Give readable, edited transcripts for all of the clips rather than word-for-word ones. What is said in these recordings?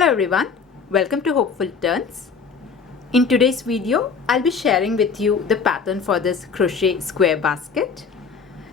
Hello everyone, welcome to Hopeful Turns. In today's video, I'll be sharing with you the pattern for this crochet square basket.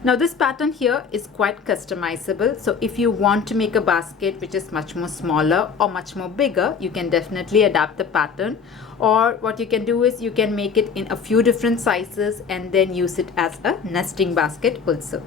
Now this pattern here is quite customizable, so if you want to make a basket which is much more smaller or much more bigger, you can definitely adapt the pattern, or what you can do is you can make it in a few different sizes and then use it as a nesting basket also.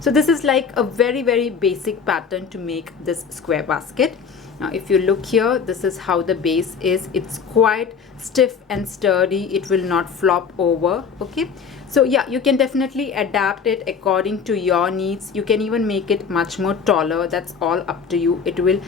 So this is like a very basic pattern to make this square basket. Now if you look here, this is how the base is. It's quite stiff and sturdy. It will not flop over. Okay, so yeah, you can definitely adapt it according to your needs. You can even make it much more taller. That's all up to you. It will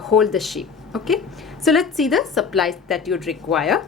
hold the shape. Okay, so let's see the supplies that you'd require.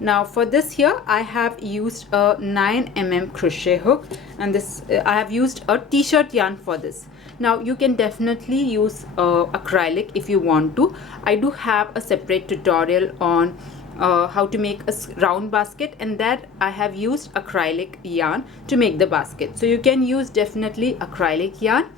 Now for this here, I have used a 9mm crochet hook, and this I have used a t-shirt yarn for this. Now you can definitely use acrylic if you want to. I do have a separate tutorial on how to make a round basket, and that I have used acrylic yarn to make the basket. So you can use definitely acrylic yarn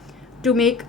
to make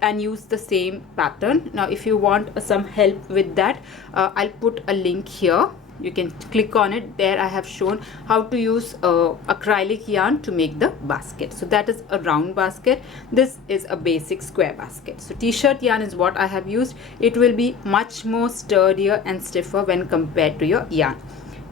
and use the same pattern. Now if you want some help with that, I'll put a link here. You can click on it. There I have shown how to use acrylic yarn to make the basket. So that is a round basket. This is a basic square basket. So t-shirt yarn is what I have used. It will be much more sturdier and stiffer when compared to your yarn.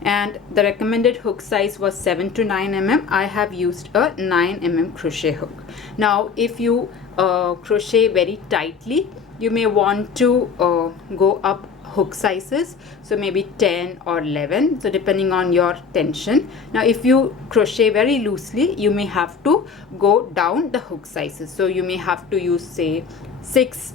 And the recommended hook size was 7 to 9 mm. I have used a 9 mm crochet hook. Now if you crochet very tightly, you may want to go up hook sizes, so maybe 10 or 11, so depending on your tension. Now if you crochet very loosely, you may have to go down the hook sizes, so you may have to use say 6,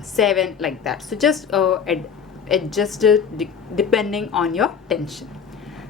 7 like that. So just adjust it depending on your tension.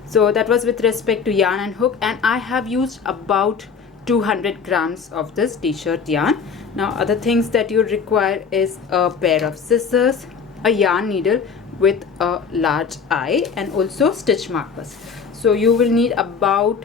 So that was with respect to yarn and hook, and I have used about 200 grams of this t-shirt yarn. Now other things that you require is a pair of scissors, a yarn needle with a large eye, and also stitch markers. So you will need about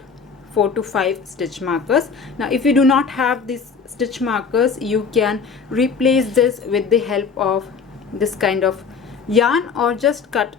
4 to 5 stitch markers. Now if you do not have these stitch markers, you can replace this with the help of this kind of yarn, or just cut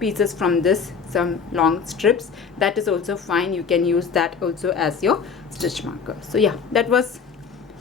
pieces from this, some long strips. That is also fine. You can use that also as your stitch marker. So yeah, that was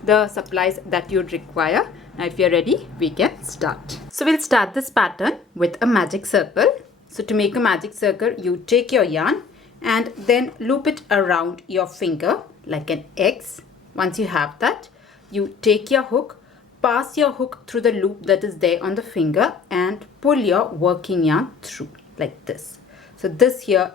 the supplies that you'd require. Now if you're ready, we can start. So we'll start this pattern with a magic circle. So to make a magic circle, you take your yarn and then loop it around your finger like an X. Once you have that, you take your hook, pass your hook through the loop that is there on the finger, and pull your working yarn through like this. So this here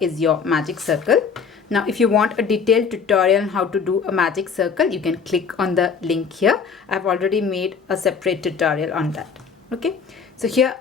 is your magic circle. Now if you want a detailed tutorial on how to do a magic circle, you can click on the link here. I've already made a separate tutorial on that. Okay, so here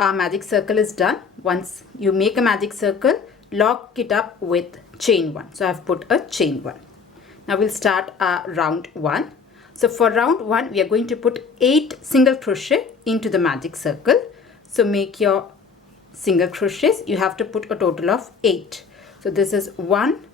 our magic circle is done. Once you make a magic circle, lock it up with chain 1. So I've put a chain 1. Now we'll start our round 1. So for round 1, we are going to put 8 single crochet into the magic circle. So make your single crochets. You have to put a total of 8. So this is 1.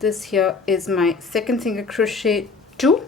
This here is my second single crochet, 2,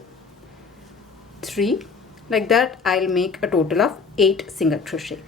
3. Like that, I'll make a total of 8 single crochet.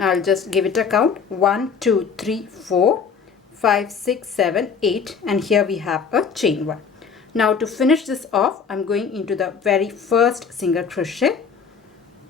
I'll just give it a count. 1, 2, 3, 4, 5, 6, 7, 8, and here we have a chain 1. Now to finish this off, I'm going into the very first single crochet.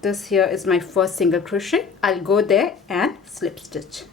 This here is my first single crochet. I'll go there and slip stitch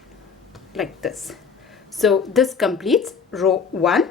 like this. So this completes row 1.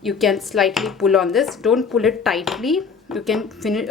You can slightly pull on this. Don't pull it tightly. You can finish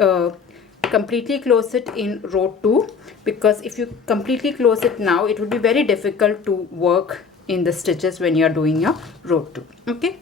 completely close it in row 2, because if you completely close it now, it would be very difficult to work in the stitches when you are doing your row 2. Okay,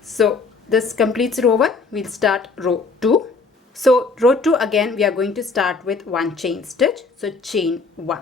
so this completes row 1. We'll start row 2. So row 2, again we are going to start with 1 chain stitch, so chain 1.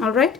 All right,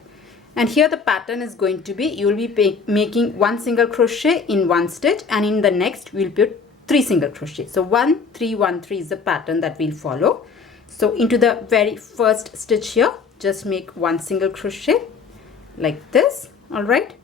and here the pattern is going to be, you will be making 1 single crochet in 1 stitch, and in the next we'll put 3 single crochet. So 1 3 1 3 is the pattern that we'll follow. So into the very first stitch here, just make one single crochet like this. All right,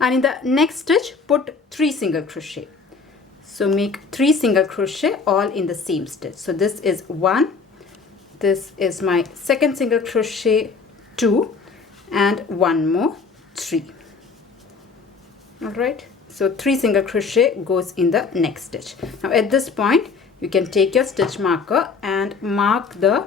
and in the next stitch put 3 single crochet. So make 3 single crochet all in the same stitch. So this is 1, this is my second single crochet, 2, and one more, 3. All right, so 3 single crochet goes in the next stitch. Now at this point you can take your stitch marker and mark the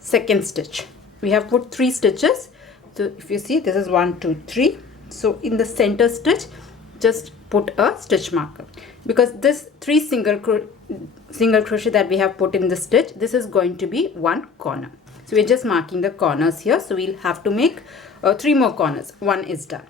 second stitch. We have put 3 stitches, so if you see, this is 1, 2, 3. So in the center stitch just put a stitch marker, because this 3 single crochet that we have put in the stitch, this is going to be one corner. So we're just marking the corners here, so we'll have to make 3 more corners. 1 is done.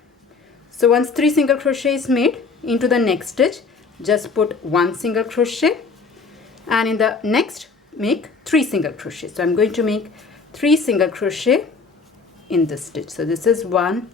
So once 3 single crochet is made, into the next stitch just put 1 single crochet, and in the next make 3 single crochet. So I'm going to make 3 single crochet in this stitch. So this is 1,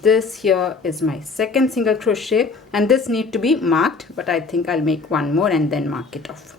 this here is my second single crochet, and this need to be marked, but I think I'll make one more and then mark it off.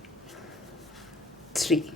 3.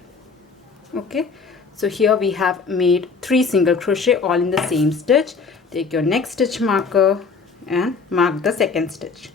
Okay, so here we have made 3 single crochet all in the same stitch. Take your next stitch marker and mark the second stitch.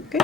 Okay,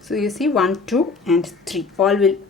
so you see 1, 2, and 3.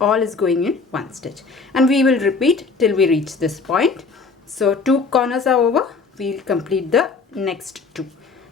All is going in one stitch, and we will repeat till we reach this point. So 2 corners are over. We'll complete the next 2.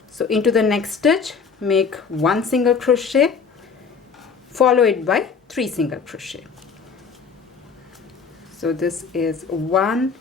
So into the next stitch make 1 single crochet, follow it by 3 single crochet. So this is 1.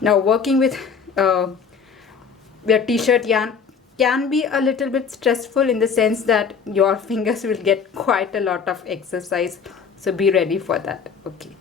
Now working with your t-shirt yarn can be a little bit stressful, in the sense that your fingers will get quite a lot of exercise, so be ready for that. Okay,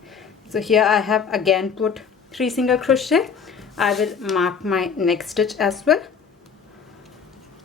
so here I have again put 3 single crochet. I will mark my next stitch as well,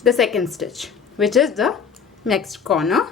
the second stitch, which is the next corner.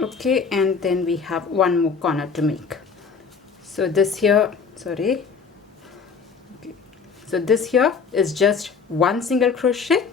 Okay, and then we have one more corner to make. So this here, sorry, okay, so this here is just 1 single crochet,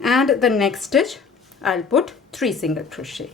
and the next stitch I'll put 3 single crochet.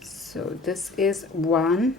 So this is 1,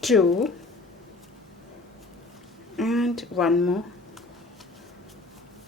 2, and one more,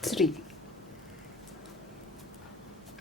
3.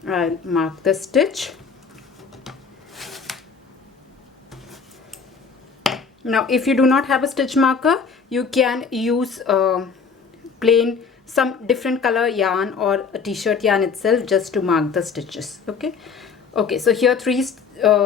I'll mark the stitch. Now if you do not have a stitch marker, you can use plain some different color yarn or a t-shirt yarn itself just to mark the stitches. Okay, so here 3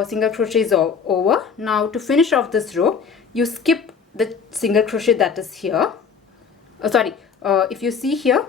single crochets are over. Now to finish off this row, you skip the single crochet that is here. If you see here,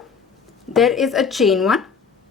there is a chain one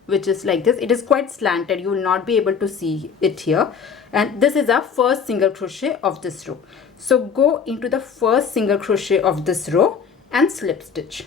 which is like this. It is quite slanted, you will not be able to see it here, and this is our first single crochet of this row. So go into the first single crochet of this row and slip stitch.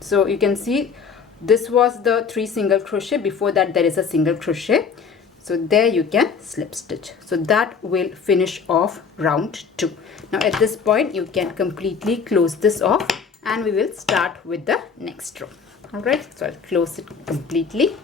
So you can see this was the 3 single crochet. Before that there is a single crochet, so there you can slip stitch. So that will finish off round 2. Now at this point you can completely close this off, and we will start with the next row. All right, so I'll close it completely.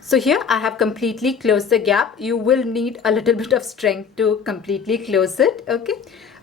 So here I have completely closed the gap. You will need a little bit of strength to completely close it. Okay,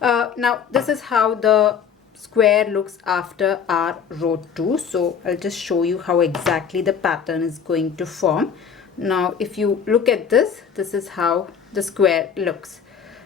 now this is how the square looks after our row 2. So I'll just show you how exactly the pattern is going to form. Now if you look at this, this is how the square looks.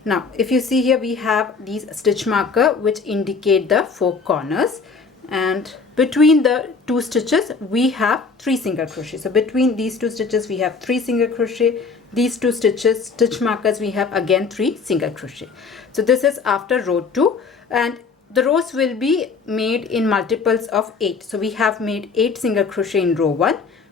Now if you see here, we have these stitch marker which indicate the 4 corners, and between the 2 stitches we have 3 single crochet. So between these 2 stitches we have 3 single crochet. These 2 stitches, stitch markers, we have again 3 single crochet. So this is after row 2, and the rows will be made in multiples of 8. So we have made 8 single crochet in row 1.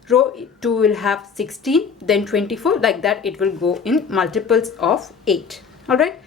Row 2 will have 16, then 24, like that it will go in multiples of 8. All right,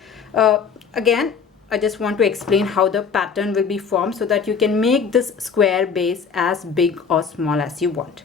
again I just want to explain how the pattern will be formed so that you can make this square base as big or small as you want.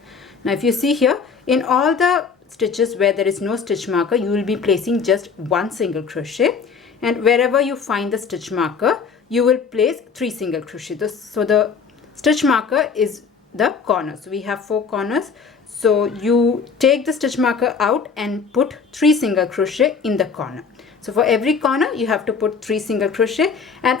Now if you see here, in all the stitches where there is no stitch marker, you will be placing just 1 single crochet, and wherever you find the stitch marker you will place 3 single crochet. So the stitch marker is the corner. So we have 4 corners, so you take the stitch marker out and put 3 single crochet in the corner. So for every corner you have to put 3 single crochet, and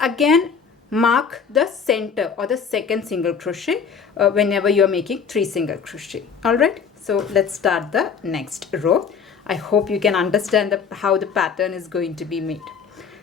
again mark the center or the second single crochet whenever you are making 3 single crochet. All right, so let's start the next row. I hope you can understand how the pattern is going to be made.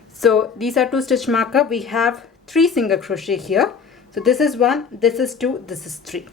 So these are 2 stitch marker. We have 3 single crochet here. So this is 1, this is 2, this is 3.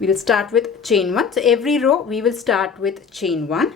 We will start with chain 1. So every row we will start with chain 1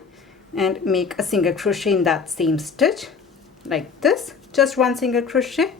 and make a single crochet in that same stitch like this. Just 1 single crochet.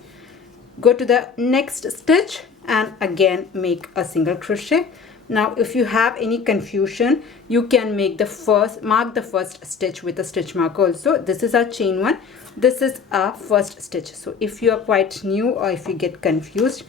Go to the next stitch and again make a single crochet. Now if you have any confusion, you can mark the first stitch with a stitch marker also. This is our chain 1, this is our first stitch. So if you are quite new or if you get confused,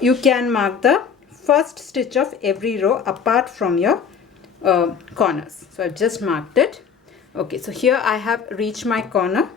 you can mark the first stitch of every row apart from your corners. So I've just marked it. Okay, so here I have reached my corner.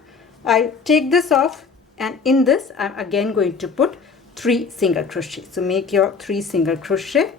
I'll take this off, and in this I'm again going to put 3 single crochet. So make your 3 single crochet.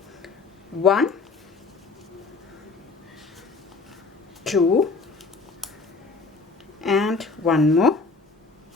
1, 2, and 1 more,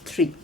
3,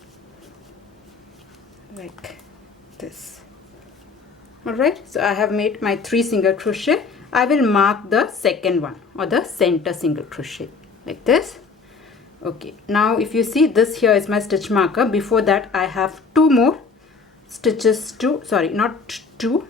like this. All right, so I have made my 3 single crochet. I will mark the second one or the center single crochet like this. Okay, now if you see, this here is my stitch marker. Before that I have 2 more stitches to, sorry, not 2,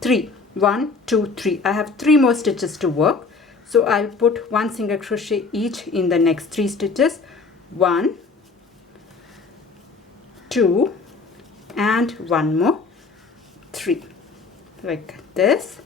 3. 1, 2, 3. I have 3 more stitches to work. So I'll put 1 single crochet each in the next 3 stitches. 1, 2, and 1 more, 3, like this.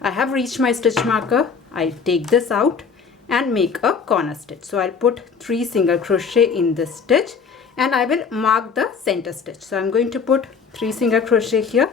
I have reached my stitch marker. I'll take this out and make a corner stitch. So I'll put 3 single crochet in this stitch and I will mark the center stitch. So I'm going to put 3 single crochet here.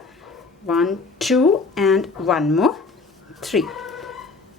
1, 2, and 1 more, 3.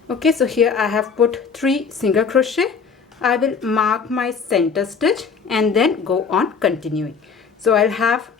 Okay, so here I have put 3 single crochet. I will mark my center stitch and then go on continuing. So I'll have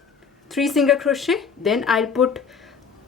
3 single crochet, then I'll put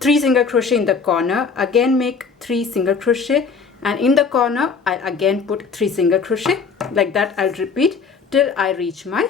3 single crochet in the corner, again make 3 single crochet, and in the corner I'll again put 3 single crochet. Like that I'll repeat till I reach my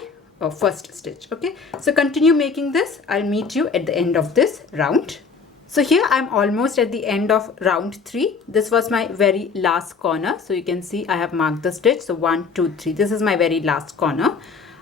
first stitch. Okay, so continue making this. I'll meet you at the end of this round. So here I'm almost at the end of round 3. This was my very last corner. So you can see I have marked the stitch. So 1, 2, 3. This is my very last corner.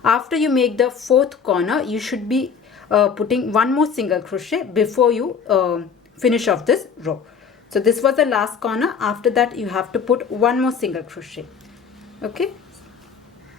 After you make the 4th corner, you should be putting 1 more single crochet before you finish off this row. So this was the last corner. After that you have to put 1 more single crochet. Okay,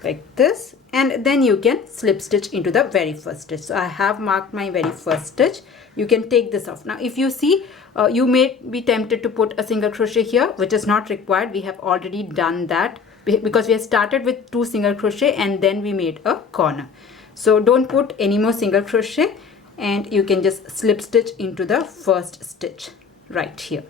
like this, and then you can slip stitch into the very first stitch. So I have marked my very first stitch. You can take this off. Now if you see, you may be tempted to put a single crochet here, which is not required. We have already done that because we have started with 2 single crochet and then we made a corner. So don't put any more single crochet, and you can just slip stitch into the first stitch right here.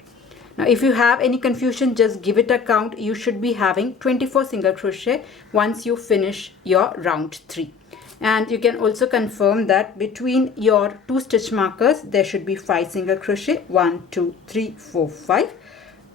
Now if you have any confusion, just give it a count. You should be having 24 single crochet once you finish your round 3. And you can also confirm that between your 2 stitch markers there should be 5 single crochet. 1, 2, 3, 4, 5.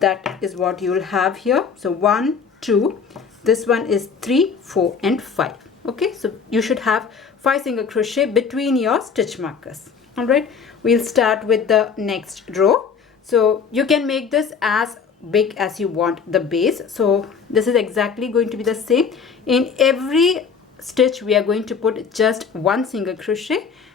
That is what you will have here. So 1, 2, this one is 3, 4, and 5. Okay, so you should have 5 single crochet between your stitch markers. All right, we'll start with the next row. So you can make this as big as you want the base. So this is exactly going to be the same. In every stitch we are going to put just 1 single crochet.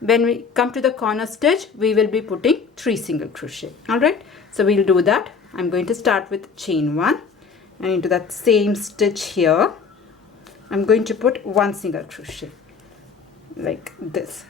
When we come to the corner stitch, we will be putting 3 single crochet. All right, so we'll do that. I'm going to start with chain 1, and into that same stitch here I'm going to put 1 single crochet like this.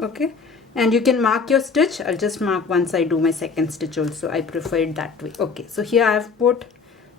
Okay, and you can mark your stitch. I'll just mark once I do my second stitch also. I prefer it that way. Okay, so here I have put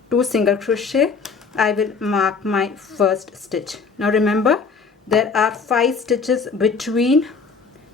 2 single crochet. I will mark my first stitch. Now remember, there are 5 stitches between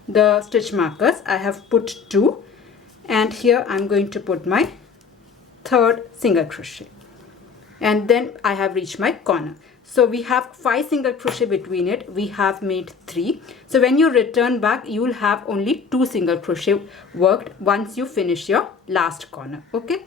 the stitch markers. I have put 2, and here I'm going to put my 3rd single crochet, and then I have reached my corner. So we have 5 single crochet between it. We have made 3. So when you return back, you will have only 2 single crochet worked once you finish your last corner. Okay,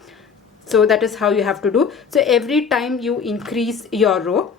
so that is how you have to do. So every time you increase your row,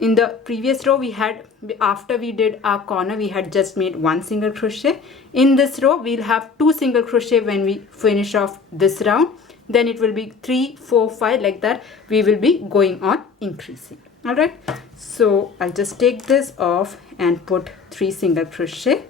in the previous row we had, after we did our corner, we had just made 1 single crochet. In this row we'll have 2 single crochet when we finish off this round. Then it will be 3, 4, 5, like that we will be going on increasing. All right, so I'll just take this off and put 3 single crochet.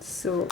So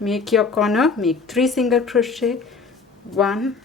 make your corner, make 3 single crochet, 1,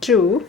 2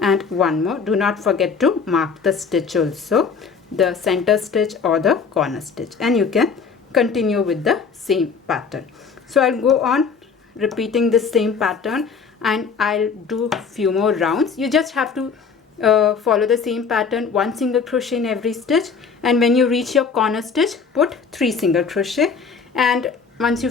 and 1 more. Do not forget to mark the stitch also, the center stitch or the corner stitch, and you can continue with the same pattern. So I'll go on repeating the same pattern and I'll do few more rounds. You just have to follow the same pattern, 1 single crochet in every stitch, and when you reach your corner stitch, put 3 single crochet. And once you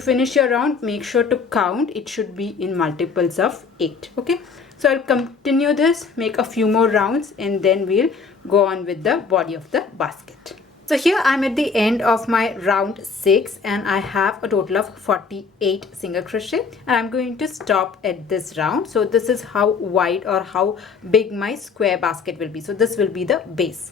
finish your round, make sure to count. It should be in multiples of 8. Okay, so I'll continue this, make a few more rounds, and then we'll go on with the body of the basket. So here I'm at the end of my round 6 and I have a total of 48 single crochet, and I'm going to stop at this round. So this is how wide or how big my square basket will be. So this will be the base.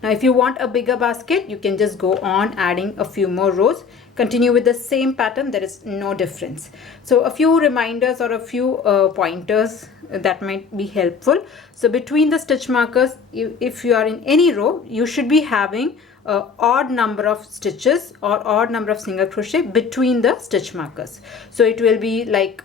Now if you want a bigger basket, you can just go on adding a few more rows, continue with the same pattern. There is no difference. So a few reminders or a few pointers that might be helpful. So between the stitch markers, if you are in any row, you should be having odd number of stitches or odd number of single crochet between the stitch markers. So it will be like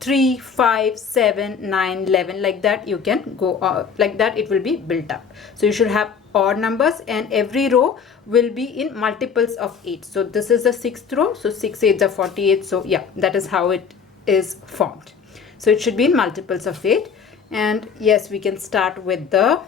3, 5, 7, 9, 11, like that. You can go like that, it will be built up. So you should have odd numbers, and every row will be in multiples of 8. So this is the 6th row, so 6 8s are 48. So yeah, that is how it is formed. So it should be in multiples of 8. And yes, we can start with the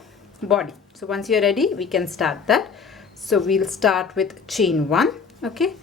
body. So once you're ready, we can start that. So we'll start with chain 1. Okay,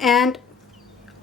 and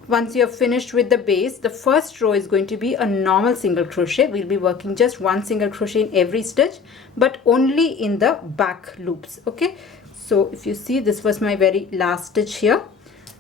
once you have finished with the base, the first row is going to be a normal single crochet. We'll be working just 1 single crochet in every stitch, but only in the back loops. Okay, so if you see, this was my very last stitch here.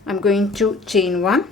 I'm going to chain 1.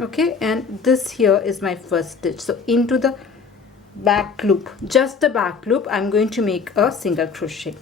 Okay, and this here is my first stitch. So into the back loop, just the back loop, I'm going to make a single crochet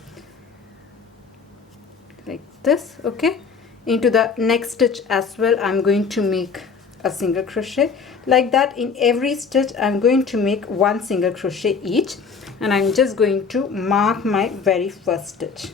like this. Okay, into the next stitch as well, I'm going to make a single crochet like that. In every stitch I'm going to make 1 single crochet each, and I'm just going to mark my very first stitch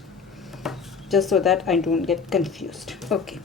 just so that I don't get confused. Okay,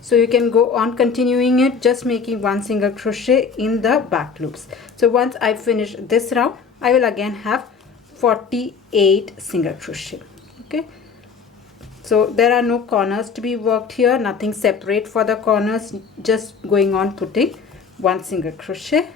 so you can go on continuing it, just making 1 single crochet in the back loops. So once I finish this round, I will again have 48 single crochet. Okay, so there are no corners to be worked here, nothing separate for the corners, just going on putting 1 single crochet.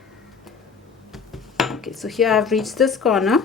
Okay, so here I have reached this corner.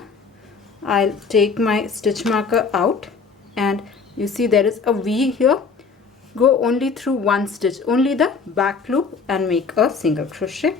I'll take my stitch marker out, and you see there is a V here. Go only through 1 stitch, only the back loop, and make a single crochet.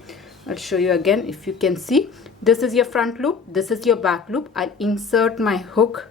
I'll show you again if you can see. This is your front loop, this is your back loop. I'll insert my hook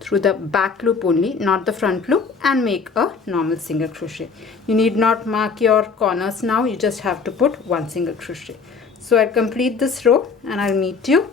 through the back loop only, not the front loop, and make a normal single crochet. You need not mark your corners now, you just have to put 1 single crochet. So I'll complete this row and I'll meet you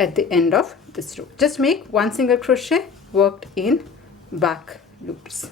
at the end of this row. Just make 1 single crochet worked in back loops.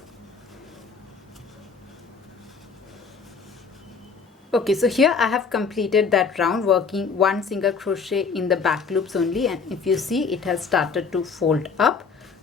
Okay, so here I have completed that round working 1 single crochet in the back loops only, and if you see, it has started to fold up.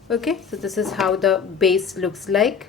Okay, so this is how the base looks like.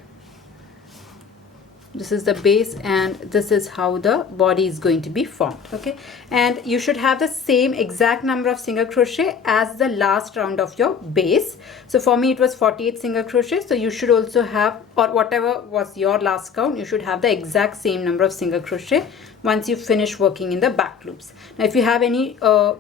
This is the base, and this is how the body is going to be formed. Okay, and you should have the same exact number of single crochet as the last round of your base. So for me it was 48 single crochet, so you should also have, or whatever was your last count, you should have the exact same number of single crochet once you finish working in the back loops. Now if you have any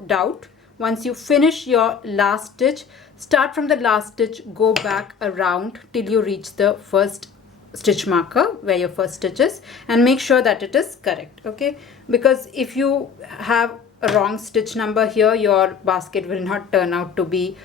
doubt, once you finish your last stitch, start from the last stitch, go back around till you reach the first stitch marker where your first stitch is, and make sure that it is correct. Okay, because if you have a wrong stitch number here, your basket will not turn out to be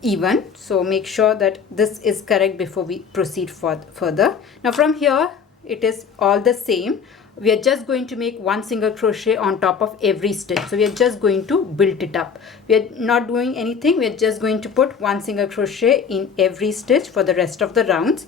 even. So make sure that this is correct before we proceed further. Now from here it is all the same. we are just going to make one single crochet on top of every stitch. So we are just going to build it up. We are not doing anything. We are just going to put one single crochet in every stitch for the rest of the rounds.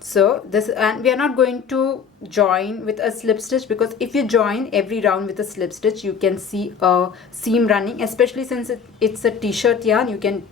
So this, and we are not going to join with a slip stitch, because if you join every round with a slip stitch, you can see a seam running, especially since it's a t-shirt yarn. You can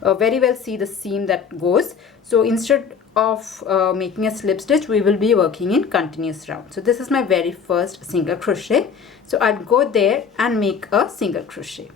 very well see the seam that goes. So instead of making a slip stitch, we will be working in continuous round. So this is my very first single crochet. So I'll go there and make a single crochet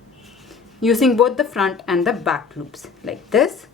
using both the front and the back loops like this.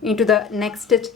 Into the next stitch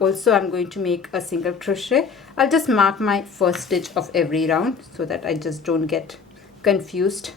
also I'm going to make a single crochet. I'll just mark my first stitch of every round so that I just don't get confused.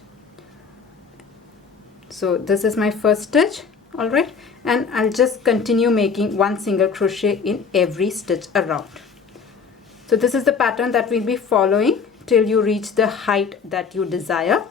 So this is my first stitch. All right, and I'll just continue making one single crochet in every stitch around. So this is the pattern that we'll be following till you reach the height that you desire.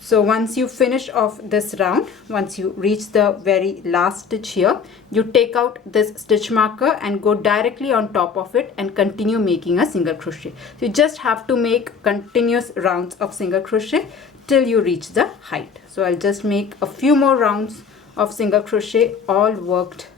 So once you finish off this round, once you reach the very last stitch here, you take out this stitch marker and go directly on top of it and continue making a single crochet. So you just have to make continuous rounds of single crochet till you reach the height. So I'll just make a few more rounds of single crochet, all worked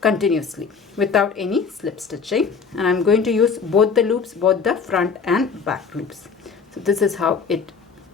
continuously without any slip stitching, and I'm going to use both the loops, both the front and back loops. So this is how it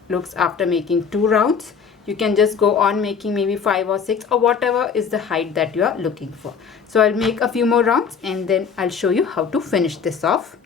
looks after making 2 rounds. You can just go on making maybe 5 or 6 or whatever is the height that you are looking for. So I'll make a few more rounds and then I'll show you how to finish this off.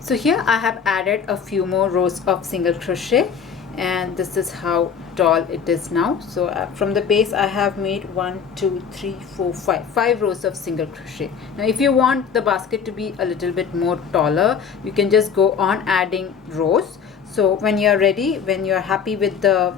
So here I have added a few more rows of single crochet, and this is how tall it is now. So from the base I have made 1 2 3 4 5 rows of single crochet. Now if you want the basket to be a little bit more taller, you can just go on adding rows. So when you're ready, when you're happy with the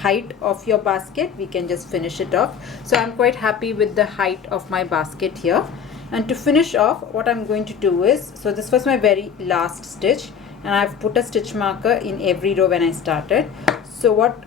height of your basket, we can just finish it off. So I'm quite happy with the height of my basket here. And to finish off, what I'm going to do is, so this was my very last stitch and I've put a stitch marker in every row when I started. So what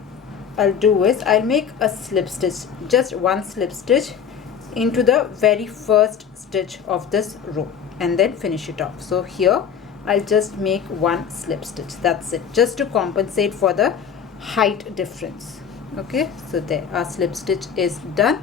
I'll do is I'll make a slip stitch, just one slip stitch into the very first stitch of this row and then finish it off. So here I'll just make one slip stitch, that's it, just to compensate for the height difference. Okay, so there, our slip stitch is done.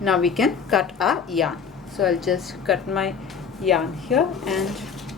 Now we can cut our yarn. So I'll just cut my yarn here and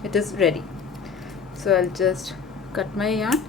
it is ready. So I'll just cut my yarn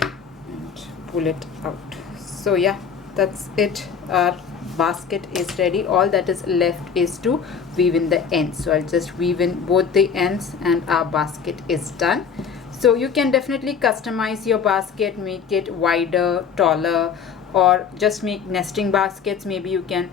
and pull it out. So yeah, that's it, our basket is ready. All that is left is to weave in the ends. So I'll just weave in both the ends and our basket is done. So you can definitely customize your basket, make it wider, taller, or just make nesting baskets. Maybe you can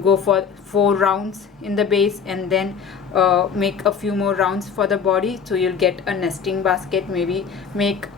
go for 4 rounds in the base and then make a few more rounds for the body, so you'll get a nesting basket. Maybe make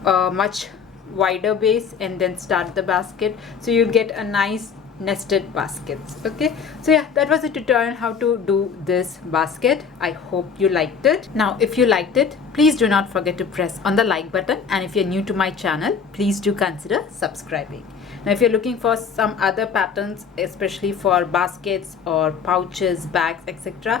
a much wider base and then start the basket, so you'll get a nice nested baskets. Okay, so yeah, that was a tutorial how to do this basket. I hope you liked it. Now if you liked it, please do not forget to press on the like button, and if you're new to my channel, please do consider subscribing. Now if you're looking for some other patterns, especially for baskets or pouches, bags, etc.,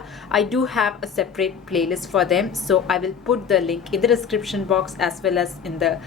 I do have a separate playlist for them, so I will put the link in the description box as well as in the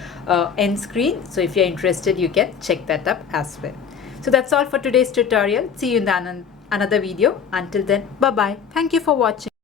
end screen. So if you're interested, you can check that up as well. So that's all for today's tutorial. See you in the another video. Until then, bye bye. Thank you for watching.